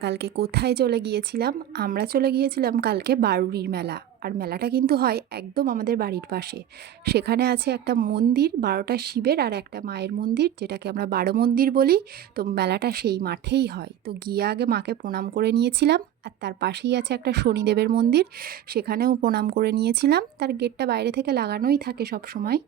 কালকে কোথায় চলে গিয়েছিলাম? আমরা চলে গিয়েছিলাম কালকে বারুড়ির মেলা। আর মেলাটা কিন্তু হয় একদম আমাদের বাড়ির পাশে। সেখানে আছে একটা মন্দির, ১২টা শিবের আর একটা মায়ের মন্দির, যেটাকে আমরা বারো মন্দির বলি। তো মেলাটা সেই মাঠেই হয়। তো গিয়ে আগে মাকে প্রণাম করে নিয়েছিলাম। আর তার পাশেই আছে একটা শনিদেবের মন্দির, সেখানেও প্রণাম করে নিয়েছিলাম। তার গেটটা বাইরে থেকে লাগানোই থাকে সবসময়।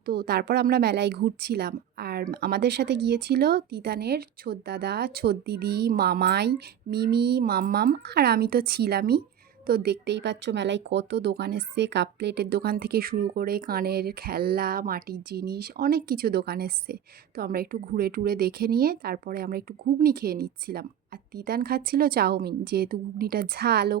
তো তারপর আমরা মেলায় ঘুরছিলাম। আর আমাদের সাথে গিয়েছিল তিতানের ছোড়দাদা, ছোড়দিদি, মামাই, মিমি, মাম্মাম আর আমি তো ছিলামই। তো দেখতেই পাচ্ছ মেলায় কত দোকান এসছে, কাপ প্লেটের দোকান থেকে শুরু করে কানের খেলনা, মাটির জিনিস, অনেক কিছু দোকান এসছে। তো আমরা একটু ঘুরে টুরে দেখে নিয়ে তারপরে আমরা একটু ঘুগনি খেয়ে নিচ্ছিলাম। আর তিতান খাচ্ছিল চাউমিন, যেহেতু ঘুগনিটা ঝাল ও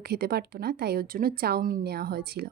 খেতে পারতো না, তাই ওর জন্য চাউমিন নেওয়া হয়েছিল।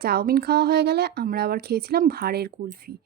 চাউমিন খাওয়া হয়ে গেলে আমরা আবার খেয়েছিলাম ভাঁড়ের কুলফি।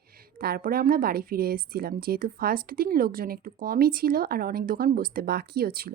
তারপরে আমরা বাড়ি ফিরে এসেছিলাম, যেহেতু ফার্স্ট দিন লোকজন একটু কমই ছিল আর অনেক দোকান বসতে বাকিও ছিল।